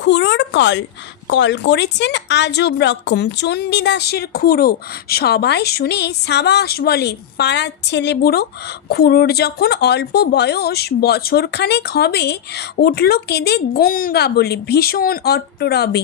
খুড়োর call call করেছেন আজব রকম চণ্ডীদাসের খুড়ো। সবাই শুনে সাবাস বলে, পাড়ার ছেলে বুড়ো। খুড়োর যখন অল্প বয়স, বছরখানেক হবে, উঠল কেঁদে গঙ্গা বলে ভীষণ অট্টরবে।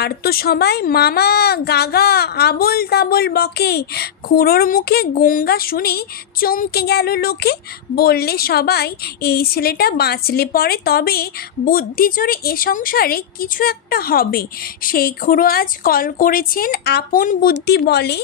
আর তো সবাই মামা গাগা আবোল তাবোল বকে। খুড়োর মুখে গঙ্গা শুনে চমকে গেল লোকে। বললে সবাই, এই ছেলেটা বাঁচলে পরে তবে বুদ্ধি জোরে এ সংসারে কিছু একটা হবে। সেই খুড়ো আজ কল করেছেন আপন বুদ্ধি বলে,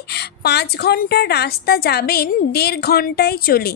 5 ঘন্টার রাস্তা যাবেন 1.5 ঘন্টায় চলে।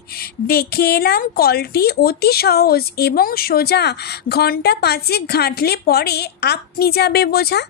দেখে এলাম কলটি অতি সহজ এবং সোজা, ঘন্টা 5 ঘাঁটলে পরে আপনি যাবে বোঝা।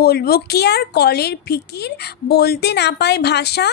বলবো কি আর কলের ফিকির, বলতে না পায় ভাষা,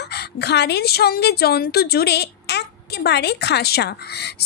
ঘাড়ের সঙ্গে যন্ত্র জুড়ে একেবারে খাসা।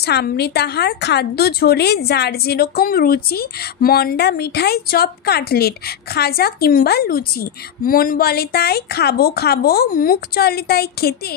সামনে তাহার খাদ্য ঝোলে যার যেরকম রুচি, মন্ডা মিঠাই চপ কাটলেট খাজা কিংবা লুচি। মন বলে তাই খাবো খাবো, মুখ চলে তাই খেতে,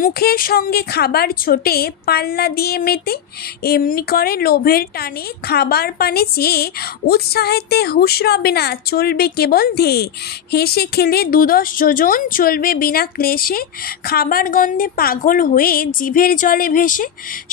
মুখের সঙ্গে খাবার ছোটে পাল্লা দিয়ে মেতে। এমনি করে লোভের টানে খাবার পানে চেয়ে উৎসাহেতে হুঁশ রবে না, চলবে কেবল ধেয়ে। হেসে খেলে 2-10 যোজন চলবে বিনা ক্লেশে, খাবার গন্ধে পাগল হয়ে জিভের জলে ভেসে।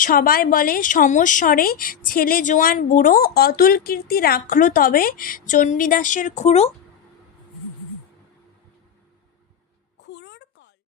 সবাই বলে সমস্বরে, ছেলে জোয়ান বুড়ো অতুল কীর্তি রাখলো তবে চণ্ডীদাসের খুড়ো।